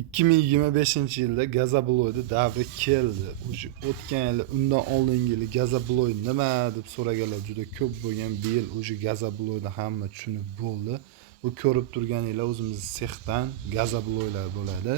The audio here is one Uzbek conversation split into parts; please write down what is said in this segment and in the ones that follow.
2025-yilda Gazabloyda davri keldi. O'sha o'tgan yil, undan oldingi yil Gazabloy nima deb so'raganlar juda ko'p bo'lgan. Bu yil o'sha Gazabloyni hamma tushunib bo'ldi. Bu ko'rib turganinglar o'zimiz sexdan Gazabloylar bo'ladi.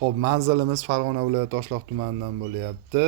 Xo'p, manzilimiz Farg'ona viloyati Toshloq tumanidan bo'lyapti.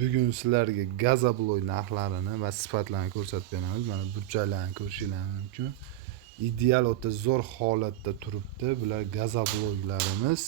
Bugun sizlarga Gazabloy narxlarini va sifatlarini ko'rsatib beramiz. Mana burchaklarni ko'rishingiz mumkin. Ideal o'ta zo'r holatda turibdi. Bular Gazabloylarimiz.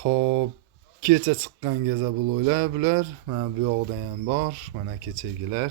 Xo'p, kecha chiqqan Gazabloylar bular. Mana bu yoqda ham bor. Mana kechagilar.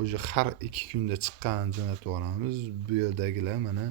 O'sha har 2 kunda chiqqanini jo'natib yuboramiz. Bu yerdagilar mana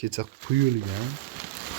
kecha quyilgan.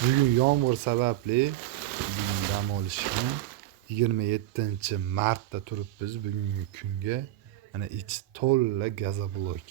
Bugun yomg'ir sababli bugun dam olishgan. 27-martda turibmiz bugungi kunga. Mana ichi to'la Gazabloy.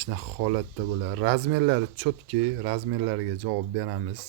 Shunaqa holatda bo'ladi. Razmerlari chotki, razmerlariga javob beramiz.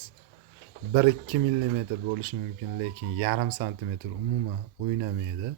1-2 mm bo'lishi mumkin, lekin 0,5 cm umuman o'ynamaydi.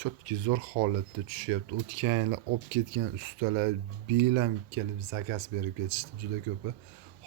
Chotki zo'r holatda tushyapti. O'tgan yil olib ketgan ustalar belam kelib zakaz berib ketishdi juda ko'pi.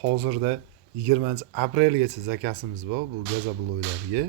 Hozirda 20-aprelgacha zakazimiz bor bu Gazabloylarga.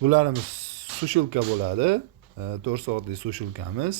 Bularimiz sushilka bo'ladi. 4 soatlik sushilkamiz.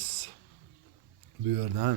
Bu yerdan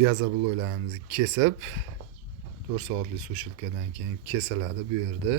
Gazabloylarimizni kesib 4 soatlik sushilkadan keyin kesiladi bu yerda.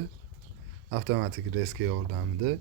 Avtomatik reska yordamida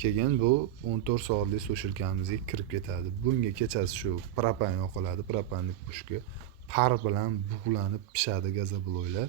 keyin bu 14 soatlik sushilkamizga kirib ketadi. Bunga kechasi shu propan yoqiladi, propanlik pushka par bilan bug'lanib pishadi Gazabloylar.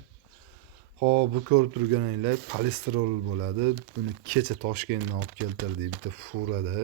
Xo'p, bu ko'rib turganinglar polistrol bo'ladi. Buni kecha Toshkentdan olib keltirdik bitta furada.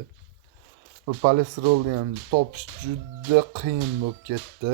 Bu polistrolni ham topish juda qiyin bo'lib ketdi.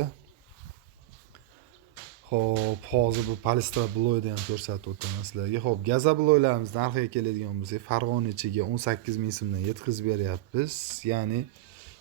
Xo'p, hozir bu polistrobloyni ham ko'rsatib o'taman sizlarga. Xo'p, Gazabloylarimiz narxiga keladigan bo'lsak, Farg'ona ichiga 18 ming so'mdan yetkazib beryapmiz. Ya'ni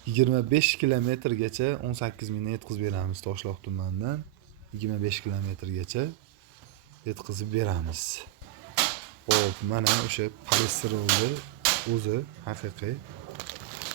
25 kilometrgacha 18 mingdan yetkazib beramiz Toshloq tumanidan. 25 kilometrgacha yetkazib beramiz. Xo'p, mana o'sha polistrolni o'zi haqiqiy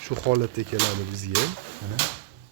shu holatda keladi bizga. Mana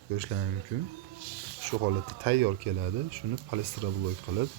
ko'rishlaringiz mumkin. Shu holatda tayyor keladi. Shuni polistrobloy qilib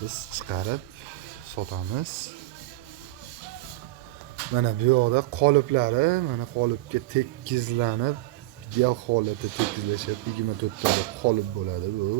biz chiqarib sotamiz. Mana bu yoqda qoliplari, mana qolipga tekizlanib, ideal holatda tekizlashyapti. 24 ta qolip bo'ladi bu.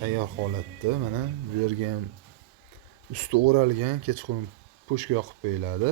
Tayyor holatda, mana bu yerga ham usti o'ralgan, kechqurun pushka yoqib qo'yiladi.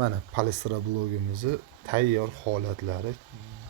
Mana polistrobloyimizni tayyor holatlari.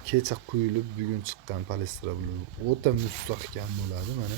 Kecha quyilib bugun chiqqan polistrobloy. O'ta mustahkam bo'ladi mana.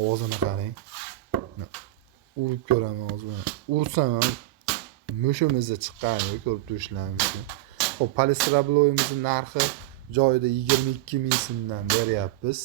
Ovozini qarang. Urib ko'raman hozir. Ursam ham mushimizda chiqqanini ko'rib turishlaringiz mumkin. Xo'p, polistrobloyimizning narxi joyida 22 ming so'mdan beryapmiz.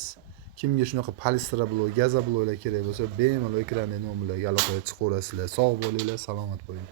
Kimga shunaqa polistrobloy, Gazabloylar kerak bo'lsa, bemalol ekranda nomerlarga aloqaga chiqaverasizlar. Sog' bo'linglar, salomat bo'ling.